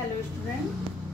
Hello student,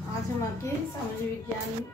आज हम आपके सामाजिक विज्ञान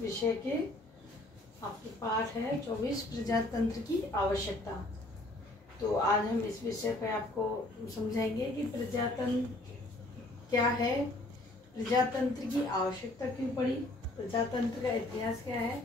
विषय के आपके पाठ है 24 प्रजातंत्र की आवश्यकता। तो आज हम इस विषय पर आपको समझाएंगे कि प्रजातंत्र क्या है, प्रजातंत्र की आवश्यकता क्यों पड़ी, प्रजातंत्र का इतिहास क्या है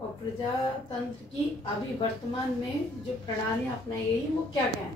और प्रजातंत्र की अभी वर्तमान में जो प्रणाली अपनाई गई वो क्या क्या है।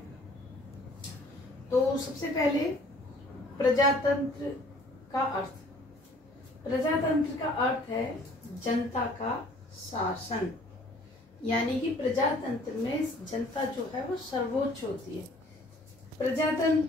तो सबसे पहले प्रजातंत्र का अर्थ। प्रजातंत्र का अर्थ है जनता का शासन, यानी कि प्रजातंत्र में जनता जो है वो सर्वोच्च होती है। प्रजातंत्र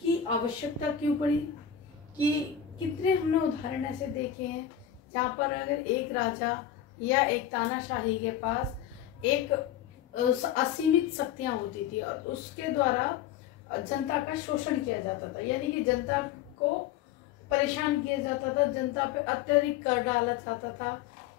की आवश्यकता क्यों पड़ी कि कितने हमने उदाहरण ऐसे देखे हैं जहाँ पर अगर एक राजा या एक तानाशाही के पास एक असीमित शक्तियां होती थी और उसके द्वारा जनता का शोषण किया जाता था, यानी कि जनता को परेशान किया जाता था, जनता पे अत्यधिक कर डाला जाता था।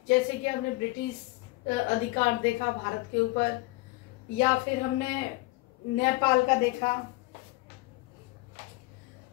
जैसे कि हमने ब्रिटिश अधिकार देखा भारत के ऊपर, या फिर हमने नेपाल का देखा।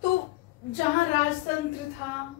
तो जहां राजतंत्र था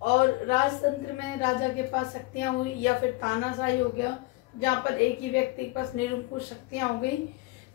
और राजतंत्र में राजा के पास शक्तियां हुई, या फिर तानाशाही हो गया जहाँ पर एक ही व्यक्ति के पास निरंकुश शक्तियां हो गई,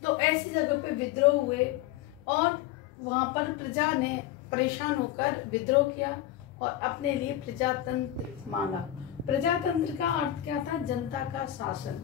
तो ऐसी जगह पे विद्रोह हुए और वहां पर प्रजा ने परेशान होकर विद्रोह किया और अपने लिए प्रजातंत्र मांगा। प्रजातंत्र का अर्थ क्या था? जनता का शासन।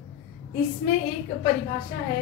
इसमें एक परिभाषा है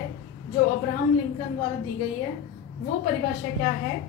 जो अब्राहम लिंकन द्वारा दी गई है। वो परिभाषा क्या है?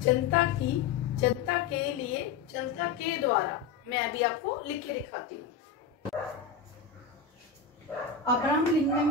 जनता की, जनता के लिए, जनता के द्वारा। मैं अभी आपको लिख के दिखाती हूँ। अब्राहम लिंकन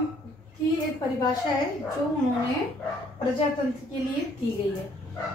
की एक परिभाषा है जो उन्होंने प्रजातंत्र के लिए दी गई है।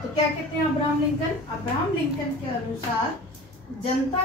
तो क्या कहते हैं अब्राहम लिंकन? अब्राहम लिंकन के अनुसार जनता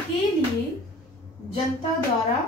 के लिए जनता द्वारा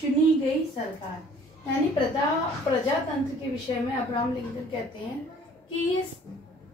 चुनी गई सरकार, यानी प्रजातंत्र के विषय में अब्राहम लिंकन कहते हैं कि ये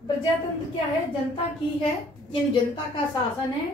प्रजातंत्र क्या है? जनता की है, यानी जनता का शासन है।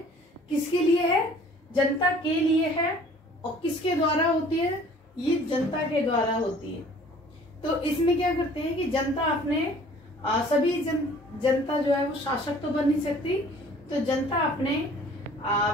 किसके लिए है? जनता के लिए है। और किसके द्वारा होती है? ये जनता के द्वारा होती है। तो इसमें क्या करते हैं कि जनता अपने सभी जनता जो है वो शासक तो बन नहीं सकती, तो जनता अपने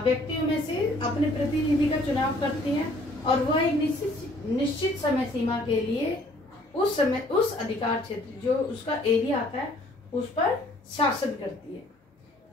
व्यक्तियों में से अपने प्रतिनिधि का चुनाव करती है और वह एक निश्चित समय सीमा के लिए उस अधिकार क्षेत्र जो उसका एरिया आता है उस पर शासन करती है।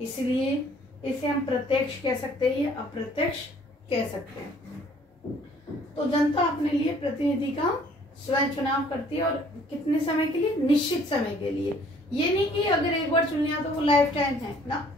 इसलिए इसे हम प्रत्यक्ष कह सकते हैं या अप्रत्यक्ष कह सकते हैं। तो जनता अपने लिए प्रतिनिधि का स्वयं चुनाव करती है और कितने समय के लिए? निश्चित समय के लिए। ये नहीं कि अगर एक बार चुन लिया तो वो लाइफ टाइम है ना,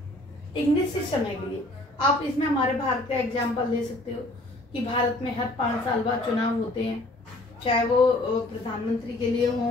एक निश्चित समय के लिए। आप इसमें हमारे भारत का एग्जाम्पल ले सकते हो कि भारत में हर 5 साल बाद चुनाव होते हैं, चाहे वो प्रधानमंत्री के लिए हो,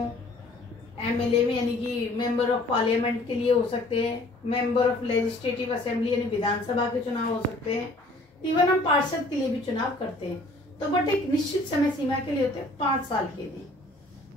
MLA में यानी कि मेंबर ऑफ पार्लियामेंट के लिए हो सकते हैं, मेंबर ऑफ लेजिस्लेटिव असेंबली यानी विधानसभा के चुनाव हो सकते हैं, इवन हम पार्षद के लिए भी चुनाव करते हैं। तो बट एक निश्चित समय सीमा के लिए होते हैं, 5 साल के लिए।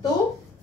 तो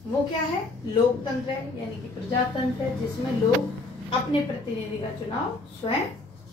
वो क्या है? लोकतंत्र है, यानी कि प्रजातंत्र है, जिसमें लोग अपने प्रतिनिधि का चुनाव स्वयं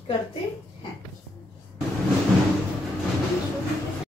करते हैं।